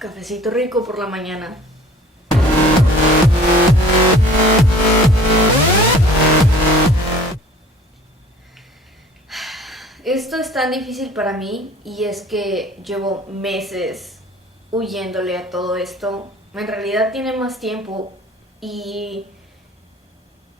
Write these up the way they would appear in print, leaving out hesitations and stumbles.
Cafecito rico por la mañana. Esto es tan difícil para mí y es que llevo meses huyéndole a todo esto. En realidad tiene más tiempo y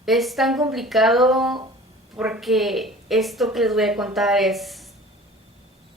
es tan complicado porque esto que les voy a contar es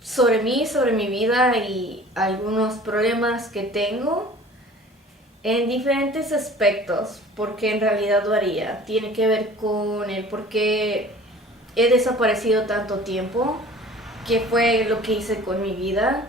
sobre mí, sobre mi vida y algunos problemas que tengo en diferentes aspectos, porque en realidad lo haría. Tiene que ver con el por qué he desaparecido tanto tiempo, qué fue lo que hice con mi vida.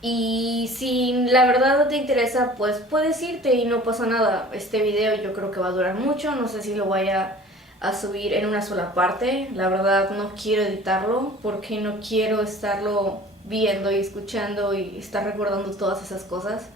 Y si la verdad no te interesa, pues puedes irte y no pasa nada. Este video yo creo que va a durar mucho, no sé si lo vaya a subir en una sola parte. La verdad no quiero editarlo porque no quiero estarlo viendo y escuchando y estar recordando todas esas cosas.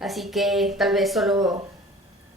Así que tal vez solo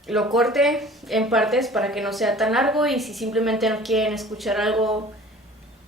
lo corte en partes para que no sea tan largo, y si simplemente no quieren escuchar algo,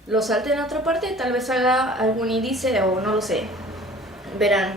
lo salte en otra parte, tal vez haga algún índice o no lo sé. Verán.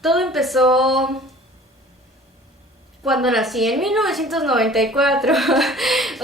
Todo empezó cuando nací en 1994.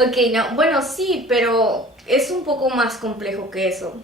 Ok, no, bueno, sí, pero es un poco más complejo que eso.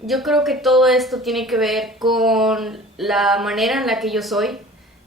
Yo creo que todo esto tiene que ver con la manera en la que yo soy.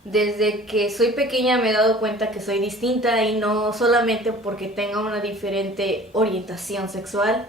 Desde que soy pequeña me he dado cuenta que soy distinta, y no solamente porque tenga una diferente orientación sexual.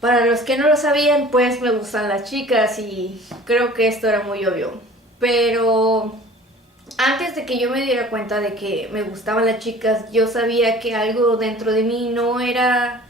Para los que no lo sabían, pues me gustan las chicas y creo que esto era muy obvio. Pero antes de que yo me diera cuenta de que me gustaban las chicas, yo sabía que algo dentro de mí no era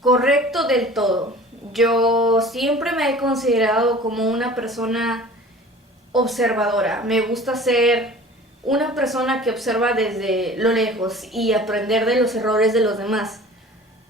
correcto del todo. Yo siempre me he considerado como una persona observadora. Me gusta ser una persona que observa desde lo lejos y aprender de los errores de los demás.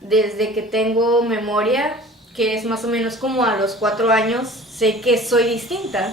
Desde que tengo memoria, que es más o menos como a los 4 años, sé que soy distinta.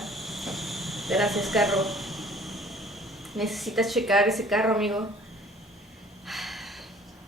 Gracias, carro. Necesitas checar ese carro, amigo.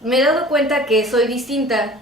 Me he dado cuenta que soy distinta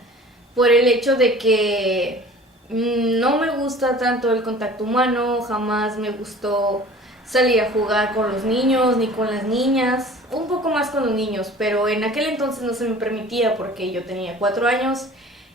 por el hecho de que no me gusta tanto el contacto humano. Jamás me gustó salir a jugar con los niños ni con las niñas. Un poco más con los niños, pero en aquel entonces no se me permitía porque yo tenía 4 años,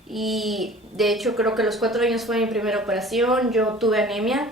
y de hecho creo que los 4 años fue mi primera operación. Yo tuve anemia,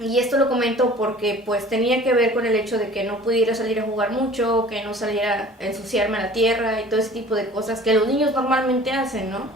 y esto lo comento porque pues tenía que ver con el hecho de que no pudiera salir a jugar mucho, que no saliera a ensuciarme la tierra y todo ese tipo de cosas que los niños normalmente hacen, ¿no?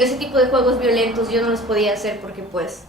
Ese tipo de juegos violentos yo no los podía hacer porque pues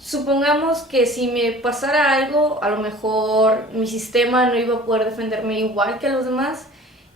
supongamos que si me pasara algo, a lo mejor mi sistema no iba a poder defenderme igual que a los demás,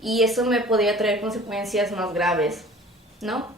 y eso me podría traer consecuencias más graves, ¿no?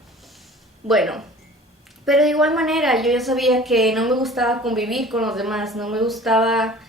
Bueno, pero de igual manera yo ya sabía que no me gustaba convivir con los demás, no me gustaba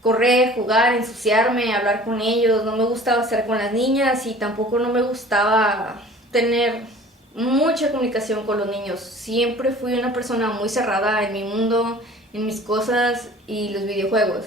correr, jugar, ensuciarme, hablar con ellos, no me gustaba estar con las niñas, y tampoco no me gustaba tener mucha comunicación con los niños. Siempre fui una persona muy cerrada en mi mundo, en mis cosas y los videojuegos.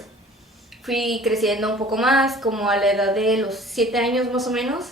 Fui creciendo un poco más, como a la edad de los 7 años más o menos,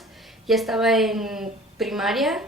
ya estaba en primaria.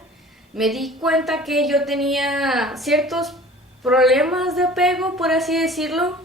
Me di cuenta que yo tenía ciertos problemas de apego, por así decirlo,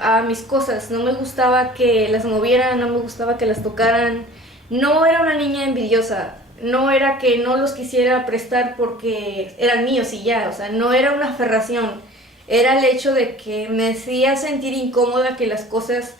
a mis cosas. No me gustaba que las movieran, no me gustaba que las tocaran. No era una niña envidiosa, no era que no los quisiera prestar porque eran míos y ya, o sea, no era una aferración. Era el hecho de que me hacía sentir incómoda que las cosas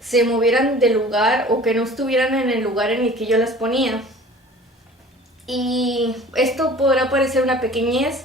se movieran de lugar o que no estuvieran en el lugar en el que yo las ponía. Y esto podrá parecer una pequeñez,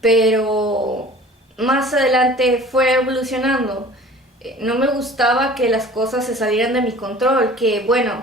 pero más adelante fue evolucionando. No me gustaba que las cosas se salieran de mi control, que bueno,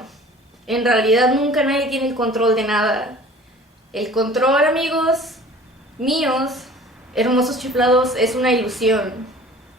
en realidad nunca nadie tiene el control de nada. El control, amigos míos, hermosos chiflados, es una ilusión.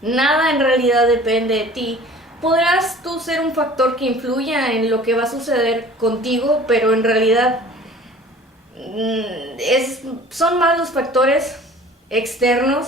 Nada en realidad depende de ti. Podrás tú ser un factor que influya en lo que va a suceder contigo, pero en realidad son más los factores externos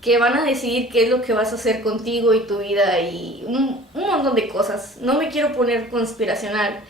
que van a decidir qué es lo que vas a hacer contigo y tu vida y un montón de cosas. No me quiero poner conspiracional,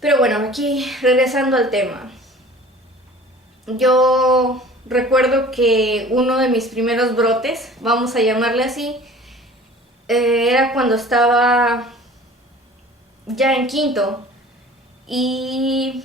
pero bueno, aquí regresando al tema. yo recuerdo que uno de mis primeros brotes, vamos a llamarle así, era cuando estaba ya en quinto y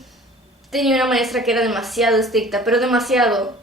tenía una maestra que era demasiado estricta, pero demasiado.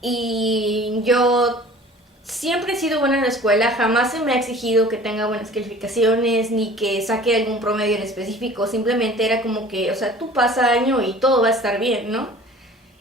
Y yo siempre he sido buena en la escuela, jamás se me ha exigido que tenga buenas calificaciones ni que saque algún promedio en específico, simplemente era como que, o sea, tú pasa año y todo va a estar bien, ¿no?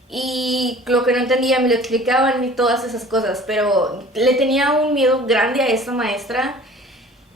Y lo que no entendía me lo explicaban y todas esas cosas, pero le tenía un miedo grande a esta maestra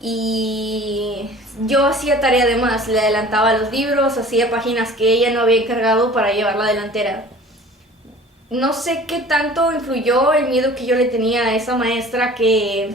y yo hacía tarea de más, le adelantaba los libros, hacía páginas que ella no había encargado para llevar la delantera. No sé qué tanto influyó el miedo que yo le tenía a esa maestra que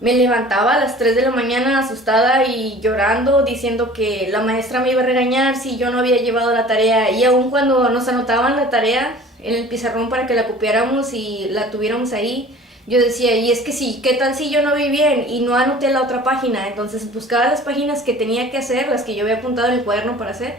me levantaba a las 3 de la mañana asustada y llorando, diciendo que la maestra me iba a regañar si yo no había llevado la tarea. Y aun cuando nos anotaban la tarea en el pizarrón para que la copiáramos y la tuviéramos ahí, yo decía, y es que sí, ¿qué tal si yo no vi bien y no anoté la otra página? Entonces buscaba las páginas que tenía que hacer, las que yo había apuntado en el cuaderno para hacer,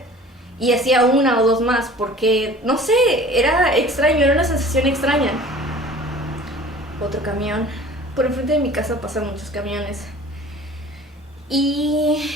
y hacía una o dos más, porque, no sé, era extraño, era una sensación extraña. Otro camión. Por enfrente de mi casa pasan muchos camiones. Y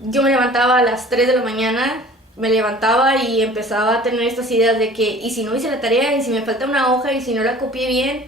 yo me levantaba a las 3 de la mañana, me levantaba y empezaba a tener estas ideas de que, ¿y si no hice la tarea? ¿Y si me falta una hoja? ¿Y si no la copié bien?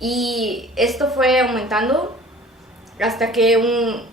Y esto fue aumentando hasta que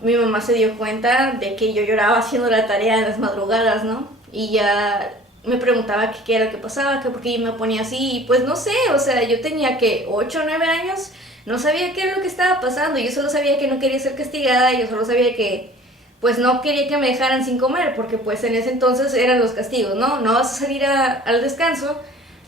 mi mamá se dio cuenta de que yo lloraba haciendo la tarea en las madrugadas, ¿no? Y ya me preguntaba qué era lo que pasaba, que por qué yo me ponía así, y pues no sé, o sea, yo tenía que 8 o 9 años, no sabía qué era lo que estaba pasando, yo solo sabía que no quería ser castigada, yo solo sabía que pues no quería que me dejaran sin comer, porque pues en ese entonces eran los castigos, ¿no? No vas a salir al descanso,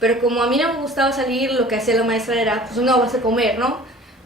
pero como a mí no me gustaba salir, lo que hacía la maestra era, pues no vas a comer, ¿no?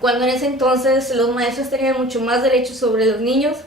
Cuando en ese entonces los maestros tenían mucho más derechos sobre los niños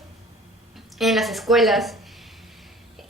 en las escuelas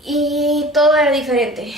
y todo era diferente.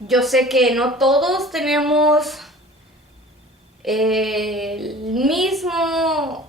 Yo sé que no todos tenemos el mismo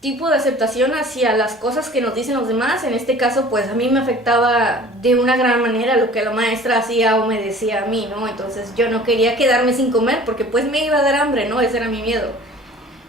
tipo de aceptación hacia las cosas que nos dicen los demás. En este caso, pues a mí me afectaba de una gran manera lo que la maestra hacía o me decía a mí, ¿no? Entonces yo no quería quedarme sin comer porque pues me iba a dar hambre, ¿no? Ese era mi miedo.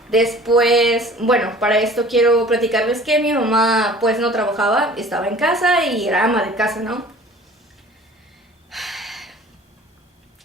Después, bueno, para esto quiero platicarles que mi mamá pues no trabajaba, estaba en casa y era ama de casa, ¿no?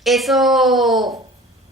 Eso,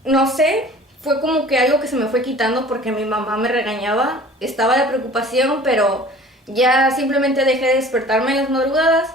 no sé, fue como que algo que se me fue quitando porque mi mamá me regañaba, estaba la preocupación, pero ya simplemente dejé de despertarme en las madrugadas.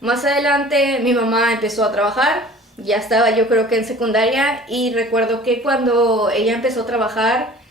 Más adelante mi mamá empezó a trabajar, ya estaba yo creo que en secundaria y recuerdo que cuando ella empezó a trabajar,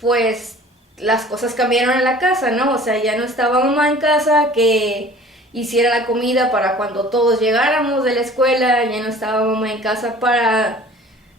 pues las cosas cambiaron en la casa, ¿no? O sea, ya no estaba mamá en casa que hiciera la comida para cuando todos llegáramos de la escuela, ya no estaba mamá en casa para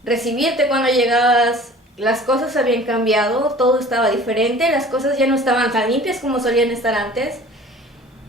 recibirte cuando llegabas. Las cosas habían cambiado, todo estaba diferente, las cosas ya no estaban tan limpias como solían estar antes.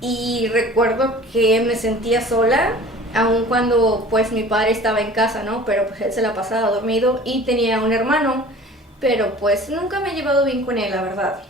Y recuerdo que me sentía sola, aun cuando pues mi padre estaba en casa, ¿no? Pero pues él se la pasaba dormido y tenía un hermano, pero pues nunca me he llevado bien con él, la verdad.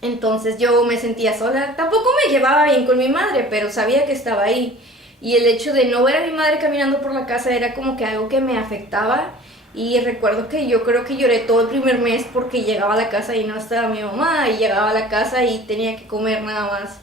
Entonces yo me sentía sola, tampoco me llevaba bien con mi madre, pero sabía que estaba ahí. Y el hecho de no ver a mi madre caminando por la casa era como que algo que me afectaba. Y recuerdo que yo creo que lloré todo el primer mes porque llegaba a la casa y no estaba mi mamá, y llegaba a la casa y tenía que comer nada más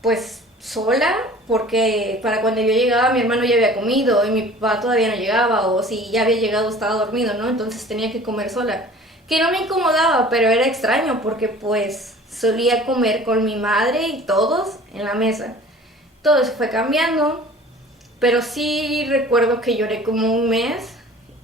pues sola, porque para cuando yo llegaba mi hermano ya había comido y mi papá todavía no llegaba, o si ya había llegado estaba dormido, ¿no? Entonces tenía que comer sola, que no me incomodaba, pero era extraño porque pues solía comer con mi madre y todos en la mesa. Todo eso fue cambiando, pero sí recuerdo que lloré como un mes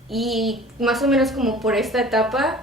y más o menos como por esta etapa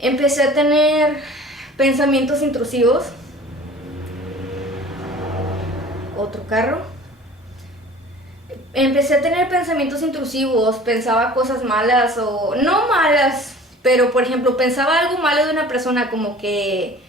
empecé a tener pensamientos intrusivos. Otro carro. Empecé a tener pensamientos intrusivos, pensaba cosas malas o no malas, pero por ejemplo pensaba algo malo de una persona, como que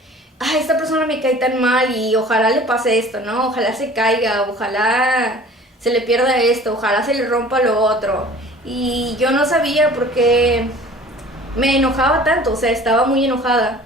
esta persona me cae tan mal y ojalá le pase esto, ¿no? Ojalá se caiga, ojalá se le pierda esto, ojalá se le rompa lo otro. Y yo no sabía por qué me enojaba tanto, o sea, estaba muy enojada.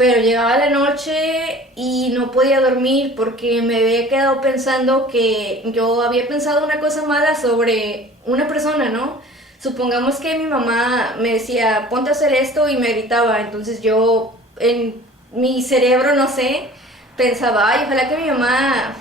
pero llegaba la noche y no podía dormir porque me había quedado pensando que yo había pensado una cosa mala sobre una persona, ¿no? Supongamos que mi mamá me decía, ponte a hacer esto y me gritaba, entonces yo en mi cerebro, no sé, pensaba, ay, ojalá que mi mamá,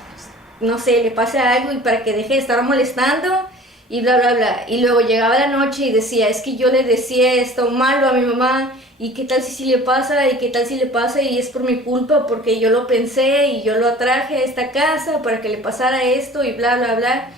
no sé, le pase algo y para que deje de estar molestando y bla, bla, bla. Y luego llegaba la noche y decía, es que yo le decía esto malo a mi mamá y qué tal si le pasa y qué tal si le pasa y es por mi culpa porque yo lo pensé y yo lo atraje a esta casa para que le pasara esto y bla, bla, bla.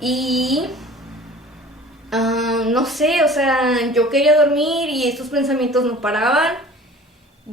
Y no sé, o sea, yo quería dormir y estos pensamientos no paraban.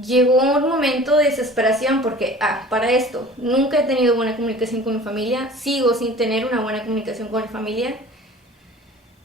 Llegó un momento de desesperación porque, para esto, nunca he tenido buena comunicación con mi familia, sigo sin tener una buena comunicación con mi familia.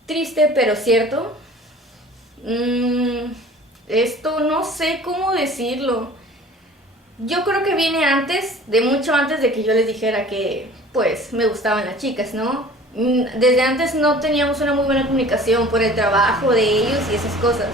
Triste, pero cierto. Esto no sé cómo decirlo. Yo creo que viene antes, de mucho antes de que yo les dijera que, pues, me gustaban las chicas, ¿no? Desde antes no teníamos una muy buena comunicación por el trabajo de ellos y esas cosas.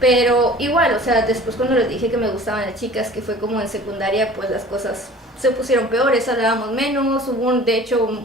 Pero igual, o sea, después cuando les dije que me gustaban las chicas, que fue como en secundaria, pues las cosas se pusieron peores, hablábamos menos, de hecho,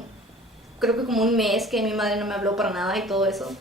creo que como un mes que mi madre no me habló para nada y todo eso.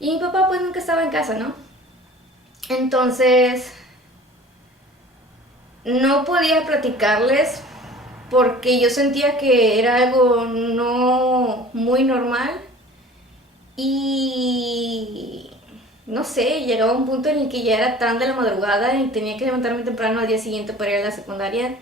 Y mi papá pues nunca estaba en casa, ¿no? Entonces, no podía platicarles porque yo sentía que era algo no muy normal y no sé, llegaba un punto en el que ya era tan de la madrugada y tenía que levantarme temprano al día siguiente para ir a la secundaria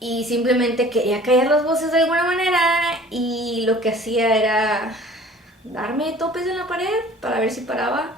y simplemente quería callar las voces de alguna manera y lo que hacía era darme topes en la pared para ver si paraba,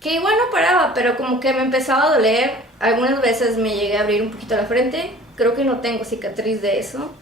que igual no paraba, pero como que me empezaba a doler. Algunas veces me llegué a abrir un poquito la frente, creo que no tengo cicatriz de eso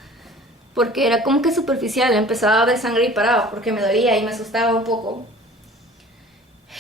porque era como que superficial, empezaba a ver sangre y paraba porque me dolía y me asustaba un poco.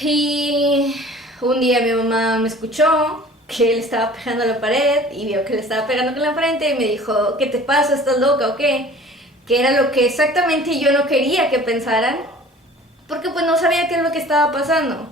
Y un día mi mamá me escuchó que le estaba pegando a la pared y vio que le estaba pegando con la frente y me dijo, ¿qué te pasa? ¿Estás loca o qué? Que era lo que exactamente yo no quería que pensaran, porque pues no sabía qué es lo que estaba pasando.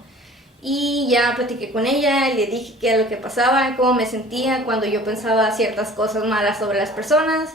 Y ya platiqué con ella y le dije qué era lo que pasaba, cómo me sentía cuando yo pensaba ciertas cosas malas sobre las personas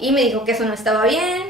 y me dijo que eso no estaba bien.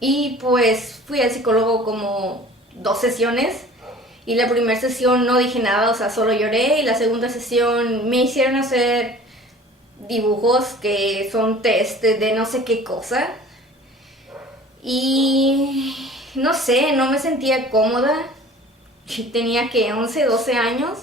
Y pues fui al psicólogo como 2 sesiones y la primera sesión no dije nada, o sea, solo lloré y la segunda sesión me hicieron hacer dibujos que son test de no sé qué cosa y no sé, no me sentía cómoda. Tenía que 11, 12 años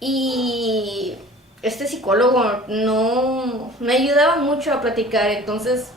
y este psicólogo no me ayudaba mucho a platicar, entonces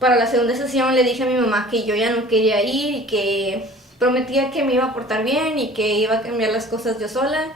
para la segunda sesión le dije a mi mamá que yo ya no quería ir y que prometía que me iba a portar bien y que iba a cambiar las cosas yo sola.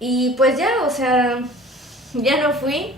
Y pues ya, o sea, ya no fui.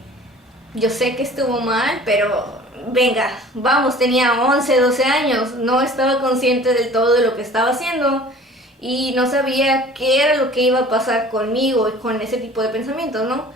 Yo sé que estuvo mal, pero venga, vamos, tenía 11, 12 años, no estaba consciente del todo de lo que estaba haciendo y no sabía qué era lo que iba a pasar conmigo y con ese tipo de pensamientos, ¿no?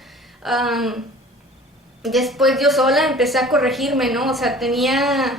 Después yo sola empecé a corregirme, ¿no? O sea, tenía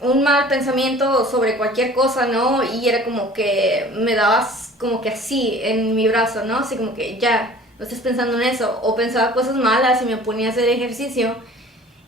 un mal pensamiento sobre cualquier cosa, ¿no? Y era como que me dabas como que así en mi brazo, ¿no? Así como que ya, no estés pensando en eso. O pensaba cosas malas y me ponía a hacer ejercicio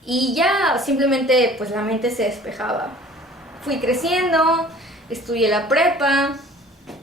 y ya simplemente pues la mente se despejaba. Fui creciendo, estudié la prepa.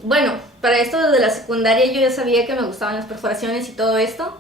Bueno, para esto desde la secundaria yo ya sabía que me gustaban las perforaciones y todo esto.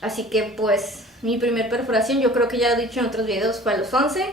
Así que pues mi primer perforación, yo creo que ya lo he dicho en otros videos, fue a los 11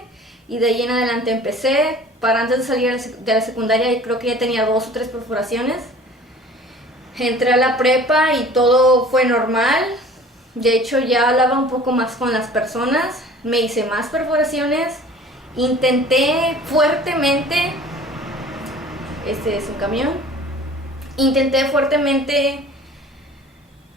y de ahí en adelante empecé. Para antes de salir de la secundaria creo que ya tenía 2 o 3 perforaciones. Entré a la prepa y todo fue normal. De hecho ya hablaba un poco más con las personas, me hice más perforaciones, intenté fuertemente, este es un camión, intenté fuertemente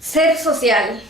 ser social.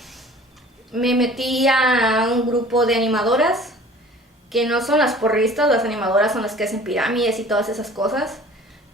Me metí a un grupo de animadoras, que no son las porristas, las animadoras son las que hacen pirámides y todas esas cosas,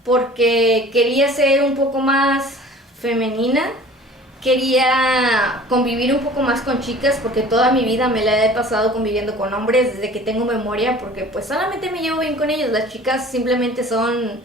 porque quería ser un poco más femenina, quería convivir un poco más con chicas, porque toda mi vida me la he pasado conviviendo con hombres desde que tengo memoria, porque pues solamente me llevo bien con ellos, las chicas simplemente son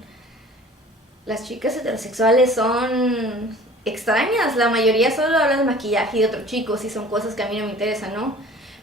las chicas heterosexuales son extrañas. La mayoría solo habla de maquillaje y de otros chicos y son cosas que a mí no me interesan, ¿no?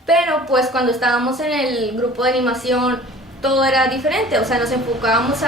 Pero pues cuando estábamos en el grupo de animación todo era diferente, o sea, nos enfocábamos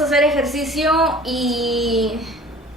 a hacer ejercicio y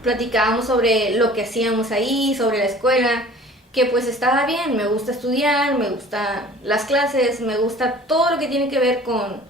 platicábamos sobre lo que hacíamos ahí, sobre la escuela, que pues estaba bien, me gusta estudiar, me gustan las clases, me gusta todo lo que tiene que ver con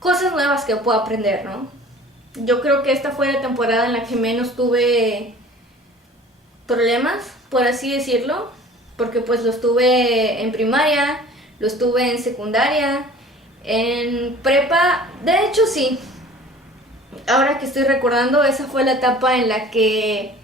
cosas nuevas que puedo aprender, ¿no? Yo creo que esta fue la temporada en la que menos tuve problemas, por así decirlo, porque pues los tuve en primaria, los tuve en secundaria, en prepa, de hecho sí. Ahora que estoy recordando, esa fue la etapa en la que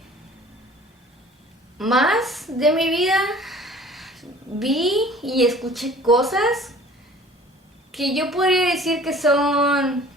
más de mi vida vi y escuché cosas que yo podría decir que son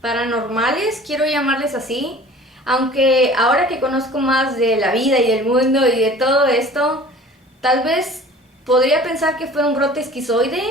paranormales, quiero llamarles así, aunque ahora que conozco más de la vida y del mundo y de todo esto, tal vez podría pensar que fue un brote esquizoide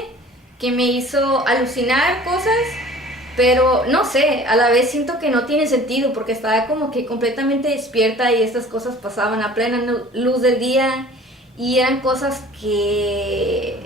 que me hizo alucinar cosas, pero no sé, a la vez siento que no tiene sentido porque estaba como que completamente despierta y estas cosas pasaban a plena luz del día y eran cosas que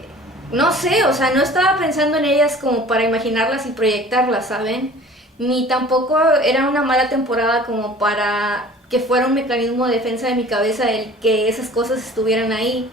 no sé, o sea, no estaba pensando en ellas como para imaginarlas y proyectarlas, ¿saben? Ni tampoco era una mala temporada como para que fuera un mecanismo de defensa de mi cabeza el que esas cosas estuvieran ahí.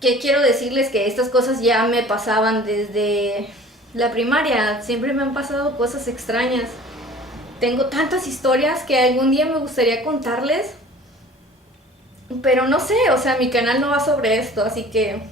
Que quiero decirles que estas cosas ya me pasaban desde la primaria, siempre me han pasado cosas extrañas. Tengo tantas historias que algún día me gustaría contarles, pero no sé, o sea, mi canal no va sobre esto, así que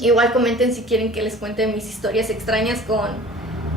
igual comenten si quieren que les cuente mis historias extrañas con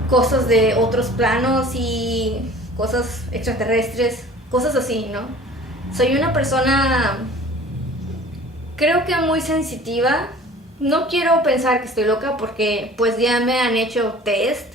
cosas de otros planos y cosas extraterrestres, cosas así, ¿no? Soy una persona, creo que muy sensitiva. No quiero pensar que estoy loca porque pues ya me han hecho test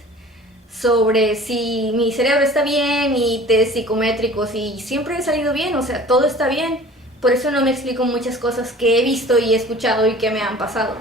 sobre si mi cerebro está bien y test psicométricos y siempre he salido bien, o sea, todo está bien. Por eso no me explico muchas cosas que he visto y he escuchado y que me han pasado.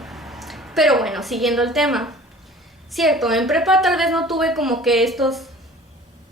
Pero bueno, siguiendo el tema. Cierto, en prepa tal vez no tuve como que estos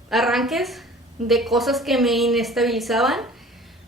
arranques de cosas que me inestabilizaban,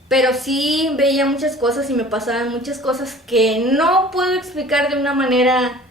pero sí veía muchas cosas y me pasaban muchas cosas que no puedo explicar de una manera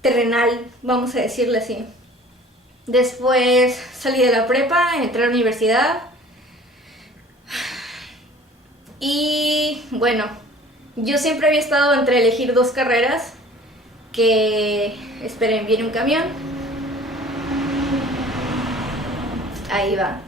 terrenal, vamos a decirle así. Después salí de la prepa, entré a la universidad y bueno, yo siempre había estado entre elegir dos carreras que... Esperen, viene un camión. Ahí va.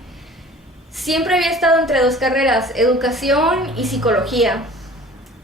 Siempre había estado entre dos carreras, educación y psicología.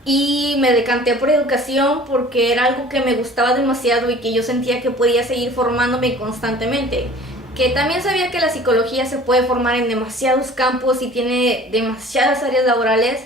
Y me decanté por educación porque era algo que me gustaba demasiado y que yo sentía que podía seguir formándome constantemente. Que también sabía que la psicología se puede formar en demasiados campos y tiene demasiadas áreas laborales,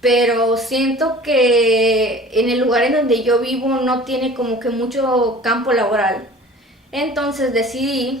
pero siento que en el lugar en donde yo vivo no tiene como que mucho campo laboral. Entonces decidí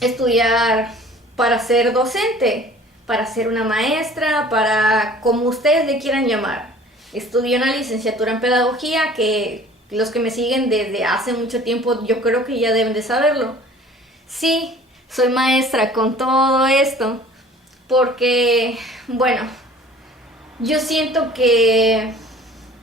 estudiar para ser docente, para ser una maestra, para como ustedes le quieran llamar. Estudié una licenciatura en pedagogía que los que me siguen desde hace mucho tiempo yo creo que ya deben de saberlo. Sí, soy maestra con todo esto porque, bueno, yo siento que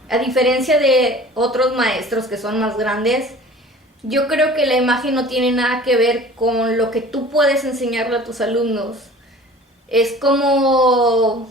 a diferencia de otros maestros que son más grandes, yo creo que la imagen no tiene nada que ver con lo que tú puedes enseñarle a tus alumnos. Es como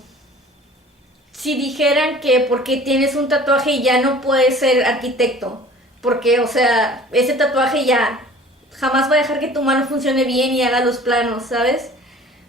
si dijeran que porque tienes un tatuaje ya no puedes ser arquitecto. Porque, o sea, ese tatuaje ya jamás va a dejar que tu mano funcione bien y haga los planos, ¿sabes?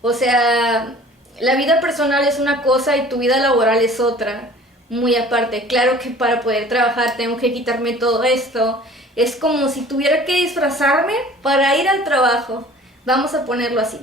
O sea, la vida personal es una cosa y tu vida laboral es otra, muy aparte. Claro que para poder trabajar tengo que quitarme todo esto. Es como si tuviera que disfrazarme para ir al trabajo. Vamos a ponerlo así.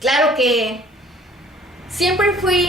Claro que siempre fui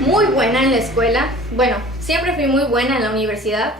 muy buena en la escuela. Bueno, siempre fui muy buena en la universidad.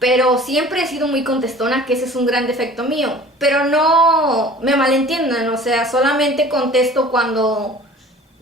Pero siempre he sido muy contestona, que ese es un gran defecto mío. Pero no me malentiendan, o sea, solamente contesto cuando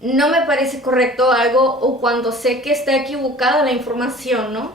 no me parece correcto algo o cuando sé que está equivocada la información, ¿no?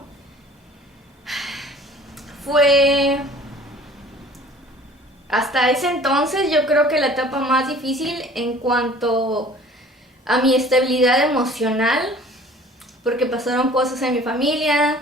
Fue hasta ese entonces yo creo que la etapa más difícil en cuanto a mi estabilidad emocional, porque pasaron cosas en mi familia,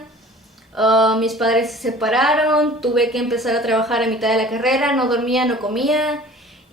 mis padres se separaron, tuve que empezar a trabajar a mitad de la carrera, no dormía, no comía,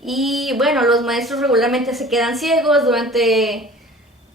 y bueno, los maestros regularmente se quedan ciegos durante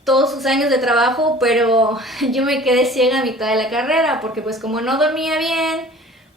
todos sus años de trabajo, pero yo me quedé ciega a mitad de la carrera, porque pues como no dormía bien,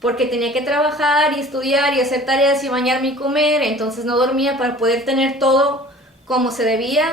porque tenía que trabajar y estudiar y hacer tareas y bañarme y comer, entonces no dormía para poder tener todo como se debía.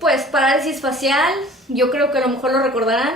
Pues parálisis facial, yo creo que a lo mejor lo recordarán,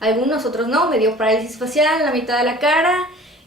algunos otros no, me dio parálisis facial en la mitad de la cara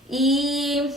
y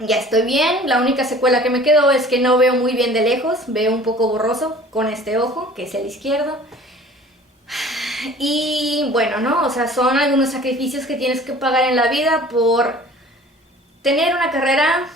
ya estoy bien. La única secuela que me quedó es que no veo muy bien de lejos, veo un poco borroso con este ojo, que es el izquierdo. Y bueno, ¿no? O sea, son algunos sacrificios que tienes que pagar en la vida por tener una carrera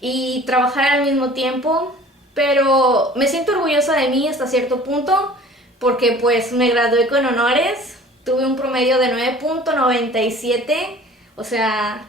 y trabajar al mismo tiempo. Pero me siento orgullosa de mí hasta cierto punto, porque pues me gradué con honores, tuve un promedio de 9.97, o sea,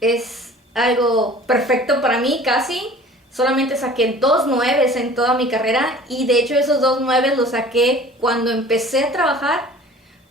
es algo perfecto para mí casi. Solamente saqué 2 9 en toda mi carrera y de hecho esos 2 9 los saqué cuando empecé a trabajar,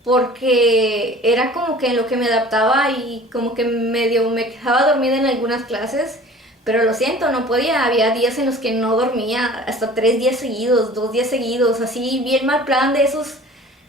porque era como que en lo que me adaptaba y como que medio me quedaba dormida en algunas clases, pero lo siento, no podía. Había días en los que no dormía hasta 3 días seguidos, 2 días seguidos, así bien mal plan, de esos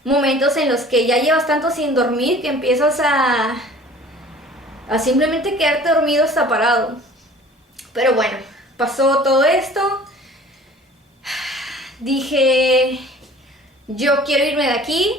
momentos en los que ya llevas tanto sin dormir que empiezas a simplemente quedarte dormido hasta parado. Pero bueno, pasó todo esto. Dije, yo quiero irme de aquí,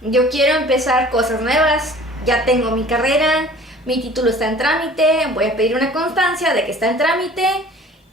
yo quiero empezar cosas nuevas, ya tengo mi carrera, mi título está en trámite, voy a pedir una constancia de que está en trámite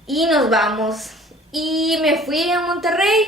y nos vamos. Y me fui a Monterrey,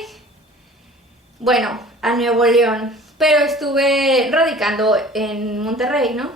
bueno, a Nuevo León, pero estuve radicando en Monterrey, ¿no?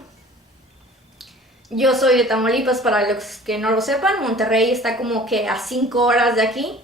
Yo soy de Tamaulipas, para los que no lo sepan. Monterrey está como que a 5 horas de aquí.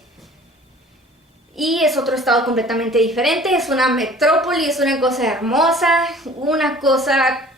Y es otro estado completamente diferente, es una metrópoli, es una cosa hermosa, una cosa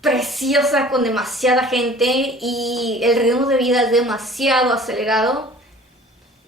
preciosa con demasiada gente y el ritmo de vida es demasiado acelerado.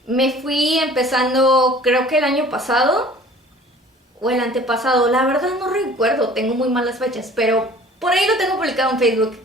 Me fui empezando, creo que el año pasado o el antepasado, la verdad no recuerdo, tengo muy malas fechas, pero por ahí lo tengo publicado en Facebook.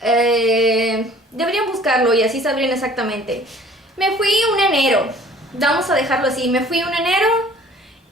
Deberían buscarlo y así sabrían exactamente. Me fui un enero, vamos a dejarlo así, me fui un enero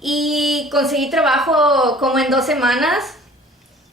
y conseguí trabajo como en 2 semanas.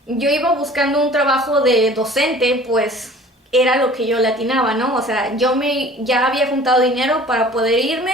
Yo iba buscando un trabajo de docente, pues era lo que yo le atinaba, ¿no? O sea, ya había juntado dinero para poder irme.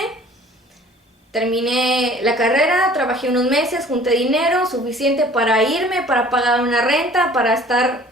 Terminé la carrera, trabajé unos meses, junté dinero suficiente para irme, para pagar una renta, para estar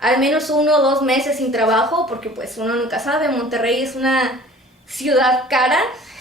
al menos 1 o 2 meses sin trabajo, porque pues uno nunca sabe, Monterrey es una ciudad cara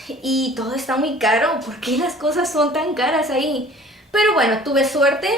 y todo está muy caro. ¿Por qué las cosas son tan caras ahí? Pero bueno, tuve suerte,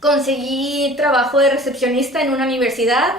conseguí trabajo de recepcionista en una universidad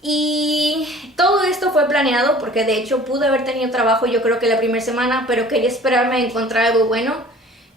y todo esto fue planeado, porque de hecho pude haber tenido trabajo yo creo que la primera semana, pero quería esperarme a encontrar algo bueno,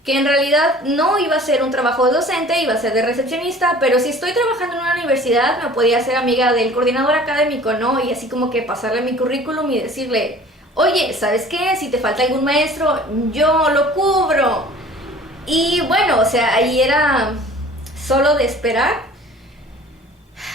que en realidad no iba a ser un trabajo de docente, iba a ser de recepcionista, pero si estoy trabajando en una universidad me podía hacer amiga del coordinador académico, ¿no? Y así como que pasarle mi currículum y decirle, oye, ¿sabes qué? Si te falta algún maestro, yo lo cubro. Y bueno, o sea, ahí era solo de esperar.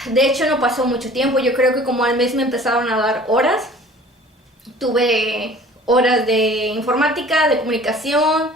De hecho no pasó mucho tiempo, yo creo que como al mes me empezaron a dar horas. Tuve horas de informática, de comunicación,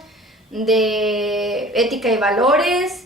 de ética y valores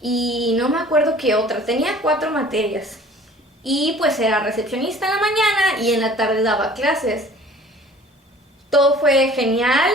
y no me acuerdo qué otra. Tenía 4 materias y pues era recepcionista en la mañana y en la tarde daba clases. Todo fue genial.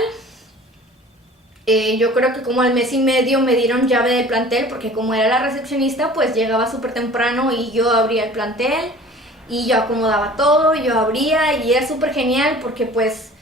Yo creo que como al mes y medio me dieron llave del plantel, porque como era la recepcionista pues llegaba súper temprano y yo abría el plantel y yo acomodaba todo, yo abría y era súper genial porque pues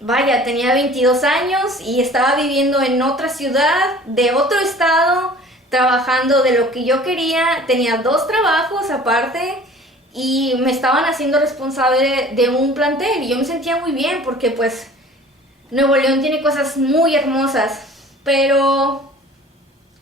vaya, tenía 22 años y estaba viviendo en otra ciudad, de otro estado, trabajando de lo que yo quería. Tenía 2 trabajos aparte y me estaban haciendo responsable de un plantel y yo me sentía muy bien porque pues Nuevo León tiene cosas muy hermosas, pero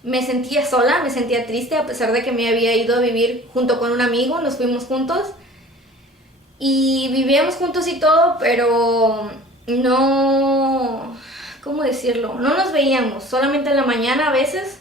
me sentía sola, me sentía triste a pesar de que me había ido a vivir junto con un amigo, nos fuimos juntos. y vivíamos juntos y todo, pero no, ¿cómo decirlo? No nos veíamos, solamente en la mañana a veces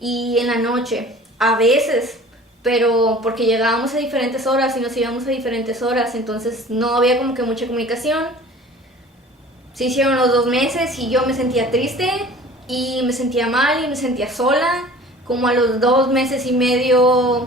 y en la noche, a veces, pero porque llegábamos a diferentes horas y nos íbamos a diferentes horas, entonces no había como que mucha comunicación. Se hicieron los 2 meses y yo me sentía triste y me sentía mal y me sentía sola. Como a los 2 meses y medio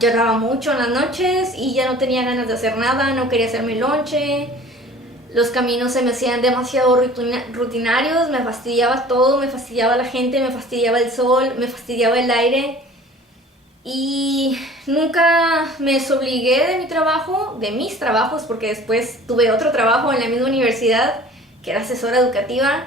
lloraba mucho en las noches y ya no tenía ganas de hacer nada, no quería hacer mi lonche. Los caminos se me hacían demasiado rutinarios, me fastidiaba todo, me fastidiaba la gente, me fastidiaba el sol, me fastidiaba el aire. Y nunca me desobligué de mi trabajo, de mis trabajos, porque después tuve otro trabajo en la misma universidad, que era asesora educativa.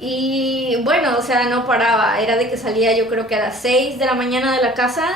Y bueno, o sea, no paraba, era de que salía yo creo que a las 6 de la mañana de la casa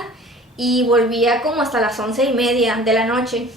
y volvía como hasta las 11:30 de la noche.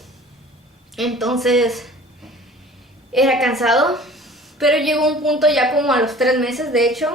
Entonces, era cansado, pero llegó un punto ya como a los 3 meses, de hecho,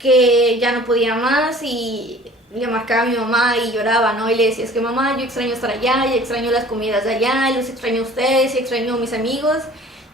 que ya no podía más y le marcaba a mi mamá y lloraba, ¿no? Y le decía, es que mamá, yo extraño estar allá, y extraño las comidas de allá, y los extraño a ustedes, y extraño a mis amigos,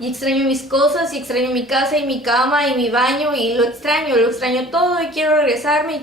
y extraño mis cosas, y extraño mi casa, y mi cama, y mi baño, y lo extraño todo, y quiero regresarme,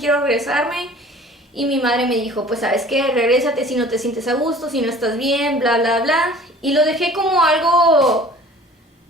Y mi madre me dijo, pues sabes qué, regrésate si no te sientes a gusto, si no estás bien, bla, bla, bla. Y lo dejé como algo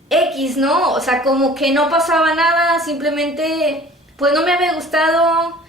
X, ¿no? O sea, como que no pasaba nada, simplemente, pues no me había gustado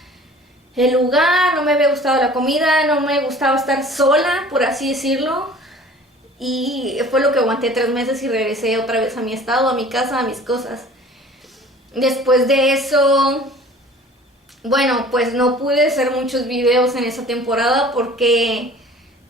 el lugar, no me había gustado la comida, no me gustaba estar sola, por así decirlo. Y fue lo que aguanté 3 meses y regresé otra vez a mi estado, a mi casa, a mis cosas. Después de eso, bueno, pues no pude hacer muchos videos en esa temporada porque,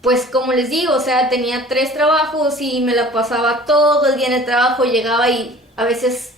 pues como les digo, o sea, tenía 3 trabajos y me la pasaba todo el día en el trabajo, llegaba y a veces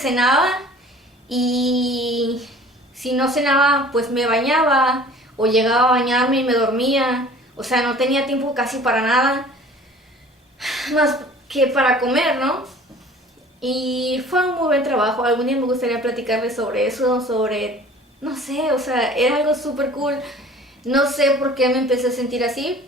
cenaba y si no cenaba, pues me bañaba o llegaba a bañarme y me dormía. O sea, no tenía tiempo casi para nada, más que para comer, ¿no? Y fue un muy buen trabajo. Algún día me gustaría platicarles sobre eso, sobre, no sé, o sea, era algo súper cool. No sé por qué me empecé a sentir así.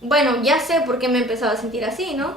Bueno, ya sé por qué me empezaba a sentir así, ¿no?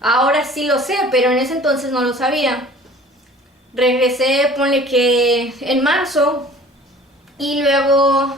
Ahora sí lo sé, pero en ese entonces no lo sabía. Regresé, ponle que en marzo, y luego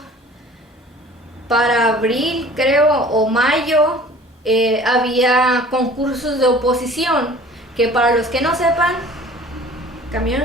para abril, creo, o mayo, había concursos de oposición, que para los que no sepan, camión,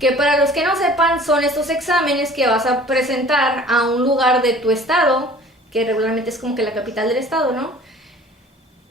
que para los que no sepan son estos exámenes que vas a presentar a un lugar de tu estado, que regularmente es como que la capital del estado, ¿no?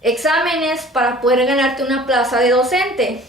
Exámenes para poder ganarte una plaza de docente.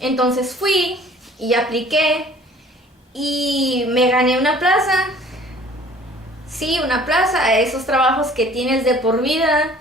Entonces fui y apliqué y me gané una plaza. Sí, una plaza, esos trabajos que tienes de por vida,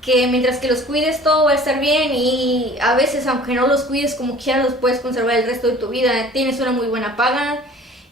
que mientras que los cuides todo va a estar bien y a veces aunque no los cuides como quieras los puedes conservar el resto de tu vida, tienes una muy buena paga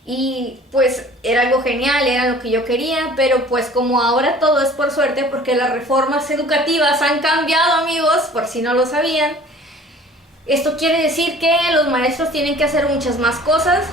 y pues era algo genial, era lo que yo quería, pero pues como ahora todo es por suerte porque las reformas educativas han cambiado, amigos, por si no lo sabían. Esto quiere decir que los maestros tienen que hacer muchas más cosas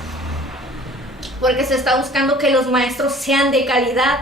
porque se está buscando que los maestros sean de calidad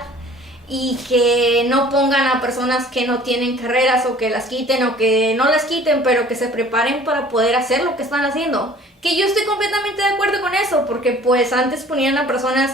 y que no pongan a personas que no tienen carreras o que las quiten o que no las quiten, pero que se preparen para poder hacer lo que están haciendo. Que yo estoy completamente de acuerdo con eso, porque pues antes ponían a personas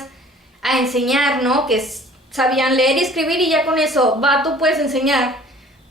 a enseñar, ¿no? Que sabían leer y escribir y ya con eso, va, tú puedes enseñar,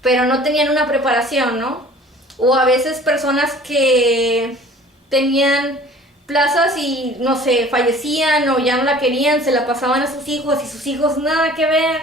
pero no tenían una preparación, ¿no? O a veces personas que tenían plazas y no sé, fallecían o ya no la querían, se la pasaban a sus hijos y sus hijos nada que ver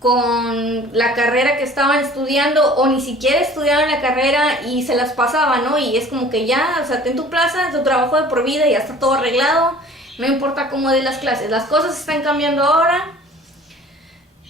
con la carrera que estaban estudiando o ni siquiera estudiaban la carrera y se las pasaban, ¿no? Y es como que ya, o sea, ten tu plaza, tu trabajo de por vida y ya está todo arreglado, no importa cómo de las clases, las cosas están cambiando ahora,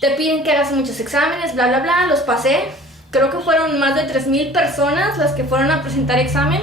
te piden que hagas muchos exámenes, bla, bla, bla, los pasé, creo que fueron más de 3,000 personas las que fueron a presentar examen.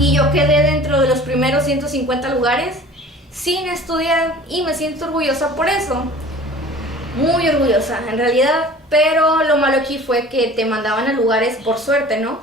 Y yo quedé dentro de los primeros 150 lugares sin estudiar y me siento orgullosa por eso. Muy orgullosa en realidad, pero lo malo aquí fue que te mandaban a lugares por suerte, ¿no?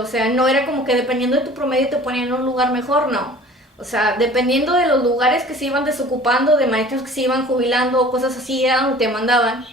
O sea, no era como que dependiendo de tu promedio te ponían en un lugar mejor, no. O sea, dependiendo de los lugares que se iban desocupando, de maestros que se iban jubilando o cosas así, era donde te mandaban.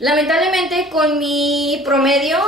Lamentablemente con mi promedio,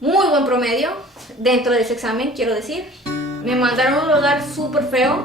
muy buen promedio, dentro de ese examen, quiero decir, me mandaron a un lugar súper feo,